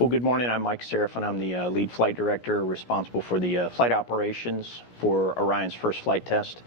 Well, good morning. I'm Mike Seraphin. I'm the lead flight director responsible for the flight operations for Orion's first flight test.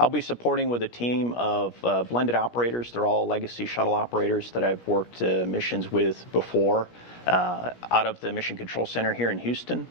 I'll be supporting with a team of blended operators. They're all legacy shuttle operators that I've worked missions with before out of the Mission Control Center here in Houston.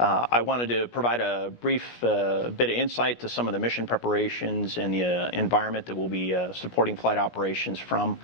I wanted to provide a brief bit of insight to some of the mission preparations and the environment that we'll be supporting flight operations from.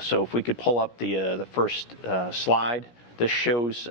So if we could pull up the first slide. This shows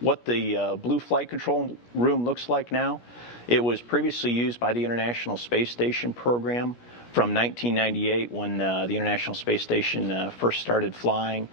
what the blue flight control room looks like now. It was previously used by the International Space Station program from 1998 when the International Space Station first started flying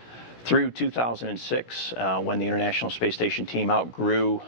through 2006 when the International Space Station team outgrew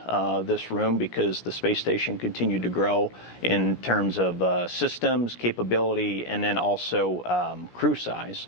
this room because the space station continued to grow in terms of systems, capability, and then also crew size.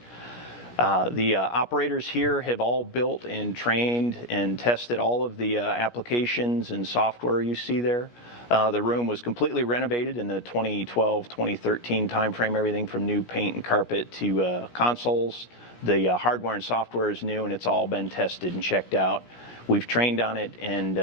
The operators here have all built and trained and tested all of the applications and software you see there. The room was completely renovated in the 2012-2013 timeframe, everything from new paint and carpet to consoles. The hardware and software is new and it's all been tested and checked out. We've trained on it, and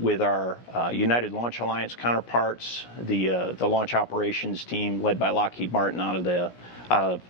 with our United Launch Alliance counterparts, the launch operations team led by Lockheed Martin out of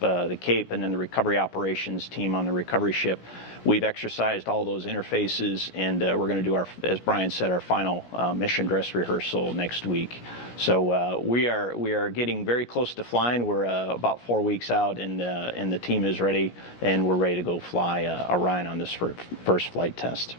the Cape, and then the recovery operations team on the recovery ship. We've exercised all those interfaces, and we're going to do our, as Brian said, our final mission dress rehearsal next week. So we are getting very close to flying. We're about 4 weeks out, and the team is ready, and we're ready to go fly Orion on this first flight test.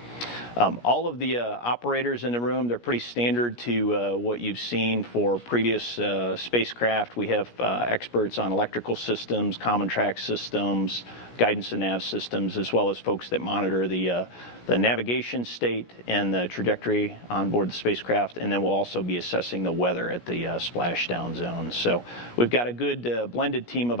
All of the operators in the room, they're pretty standard to what you've seen for previous spacecraft. We have experts on electrical systems, common track systems, guidance and nav systems, as well as folks that monitor the navigation state and the trajectory on board the spacecraft, and then we'll also be assessing the weather at the splashdown zone. So we've got a good blended team of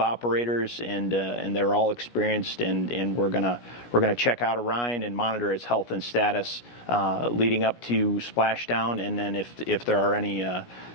operators, and they're all experienced, and we're gonna check out Orion and monitor its health and status leading up to splashdown, and then if there are any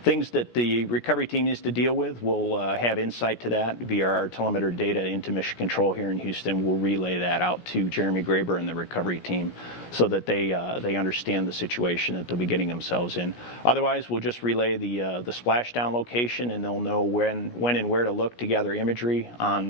things that the recovery team needs to deal with, we'll have insight to that via our telemeter data into Mission Control here in Houston. We'll relay that out to Jeremy Graber and the recovery team so that they understand the situation that they'll be getting themselves in. Otherwise, we'll just relay the splashdown location, and they'll know when and where to look to gather imagery at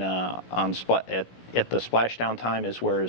the splashdown time, as well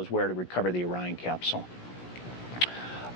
as where to recover the Orion capsule.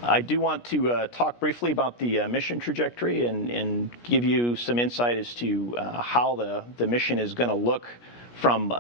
I do want to talk briefly about the mission trajectory and give you some insight as to how the mission is going to look from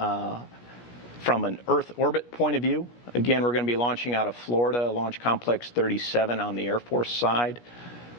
an Earth orbit point of view. Again, we're going to be launching out of Florida, Launch Complex 37 on the Air Force side.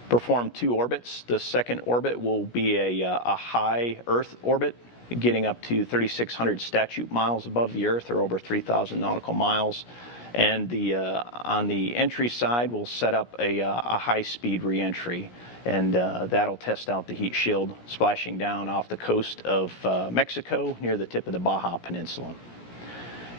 Perform 2 orbits. The second orbit will be a high Earth orbit, getting up to 3,600 statute miles above the Earth, or over 3,000 nautical miles. And on the entry side, we'll set up a high-speed reentry, and that'll test out the heat shield splashing down off the coast of Mexico near the tip of the Baja Peninsula.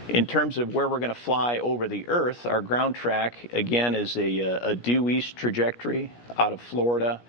In terms of where we're going to fly over the Earth, our ground track, again, is a due east trajectory out of Florida.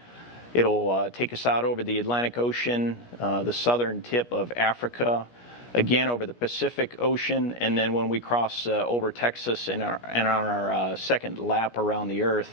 It'll take us out over the Atlantic Ocean, the southern tip of Africa, again over the Pacific Ocean, and then when we cross over Texas and on our second lap around the Earth,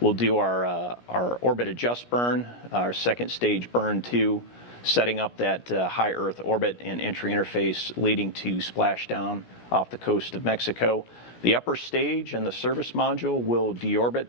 we'll do our orbit adjust burn, our second stage burn 2, setting up that high Earth orbit and entry interface leading to splashdown off the coast of Mexico. The upper stage and the service module will deorbit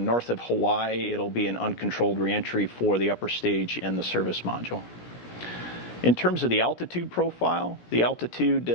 north of Hawaii. It'll be an uncontrolled reentry for the upper stage and the service module. In terms of the altitude profile, the altitude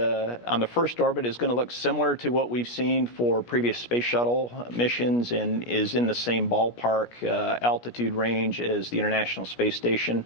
on the first orbit is going to look similar to what we've seen for previous space shuttle missions, and is in the same ballpark altitude range as the International Space Station.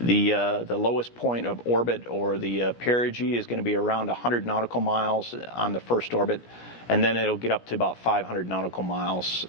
The lowest point of orbit, or the perigee, is going to be around 100 nautical miles on the first orbit, and then it'll get up to about 500 nautical miles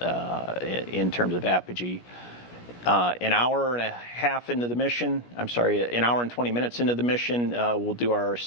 in terms of apogee. An hour and a half into the mission, an hour and 20 minutes into the mission, we'll do our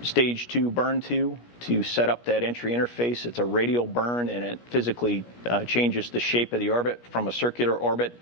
stage 2 burn 2 to set up that entry interface. It's a radial burn, and it physically changes the shape of the orbit from a circular orbit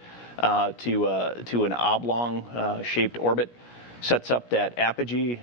to an oblong shaped orbit. sets up that apogee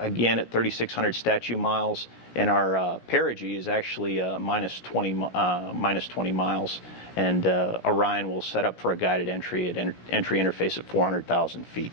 again at 3,600 statute miles, and our perigee is actually minus 20 miles, and Orion will set up for a guided entry at entry interface at 400,000 feet.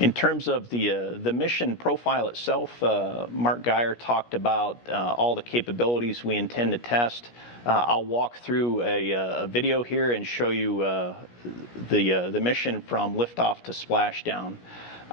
In terms of the mission profile itself, Mark Geyer talked about all the capabilities we intend to test. I'll walk through a video here and show you the mission from liftoff to splashdown.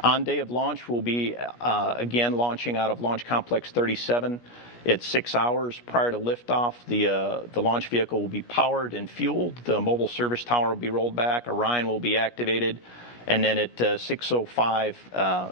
On day of launch, we'll be again launching out of Launch Complex 37. At 6 hours prior to liftoff, the launch vehicle will be powered and fueled. The mobile service tower will be rolled back. Orion will be activated. And then at 6:05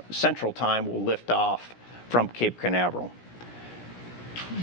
Central Time, we'll lift off from Cape Canaveral.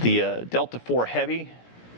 The Delta IV Heavy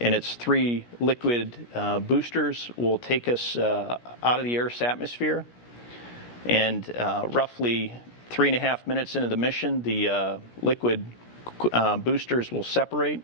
and its 3 liquid boosters will take us out of the Earth's atmosphere. And roughly 3.5 minutes into the mission, the liquid boosters will separate.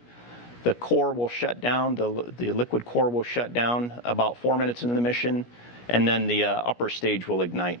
The core will shut down. The liquid core will shut down about 4 minutes into the mission, and then the upper stage will ignite.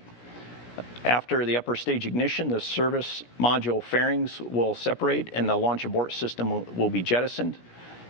After the upper stage ignition, the service module fairings will separate and the launch abort system will be jettisoned,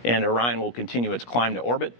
and Orion will continue its climb to orbit.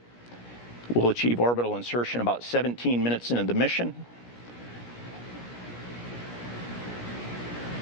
We'll achieve orbital insertion about 17 minutes into the mission,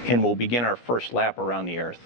and we'll begin our first lap around the Earth.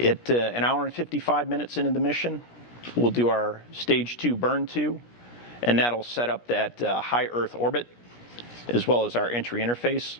At 1 hour and 55 minutes into the mission, we'll do our stage 2 burn 2, and that'll set up that high Earth orbit as well as our entry interface.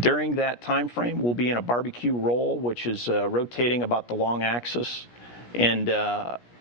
During that time frame, we'll be in a barbecue roll, which is rotating about the long axis, and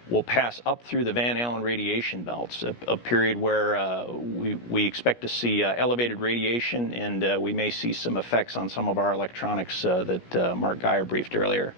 we'll pass up through the Van Allen radiation belts, a period where we expect to see elevated radiation, and we may see some effects on some of our electronics that Mark Geyer briefed earlier.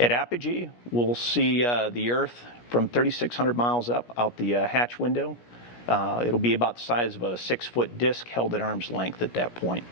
At apogee, we'll see the Earth from 3,600 miles up out the hatch window. It'll be about the size of a 6-foot disc held at arm's length at that point.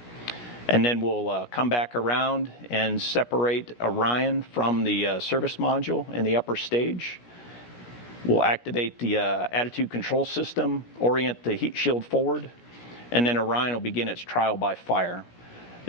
And then we'll come back around and separate Orion from the service module in the upper stage. We'll activate the attitude control system, orient the heat shield forward, and then Orion will begin its trial by fire.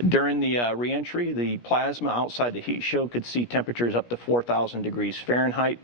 During the re-entry, the plasma outside the heat shield could see temperatures up to 4,000 degrees Fahrenheit.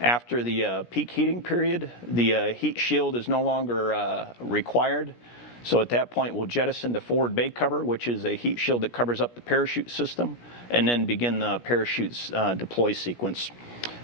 After the peak heating period, the heat shield is no longer required. So at that point, we'll jettison the forward bay cover, which is a heat shield that covers up the parachute system, and then begin the parachute's deploy sequence.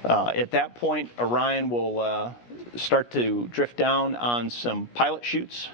At that point, Orion will start to drift down on some pilot chutes,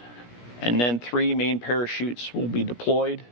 and then 3 main parachutes will be deployed.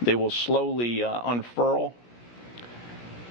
They will slowly unfurl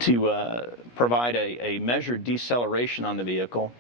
to provide a measured deceleration on the vehicle,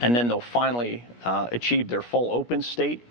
and then they'll finally achieve their full open state,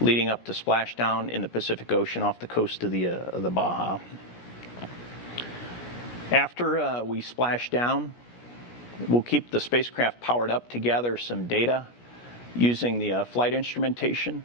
leading up to splashdown in the Pacific Ocean off the coast of the Baja. After we splash down, we'll keep the spacecraft powered up to gather some data using the flight instrumentation.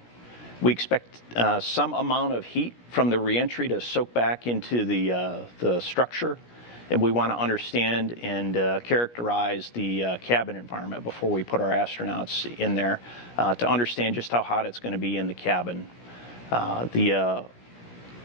We expect some amount of heat from the reentry to soak back into the structure, and we want to understand and characterize the cabin environment before we put our astronauts in there to understand just how hot it's going to be in the cabin. The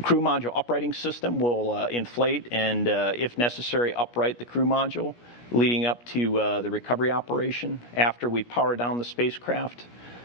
crew module uprighting system will inflate and, if necessary, upright the crew module, leading up to the recovery operation. After we power down the spacecraft,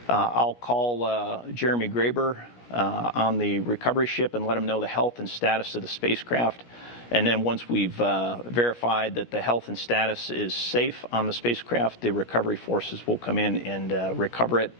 I'll call Jeremy Graber on the recovery ship and let him know the health and status of the spacecraft. And then once we've verified that the health and status is safe on the spacecraft, the recovery forces will come in and recover it.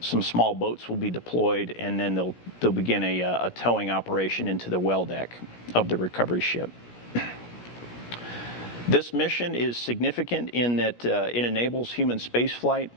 Some small boats will be deployed, and then they'll begin a towing operation into the well deck of the recovery ship. This mission is significant in that it enables human spaceflight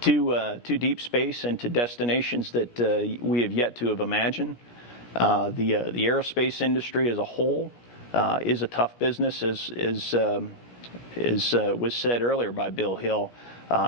to deep space and to destinations that we have yet to have imagined. The aerospace industry as a whole is a tough business, as was said earlier by Bill Hill.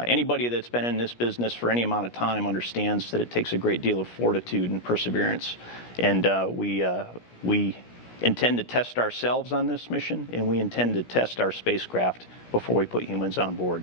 Anybody that's been in this business for any amount of time understands that it takes a great deal of fortitude and perseverance. And we intend to test ourselves on this mission, and we intend to test our spacecraft before we put humans on board.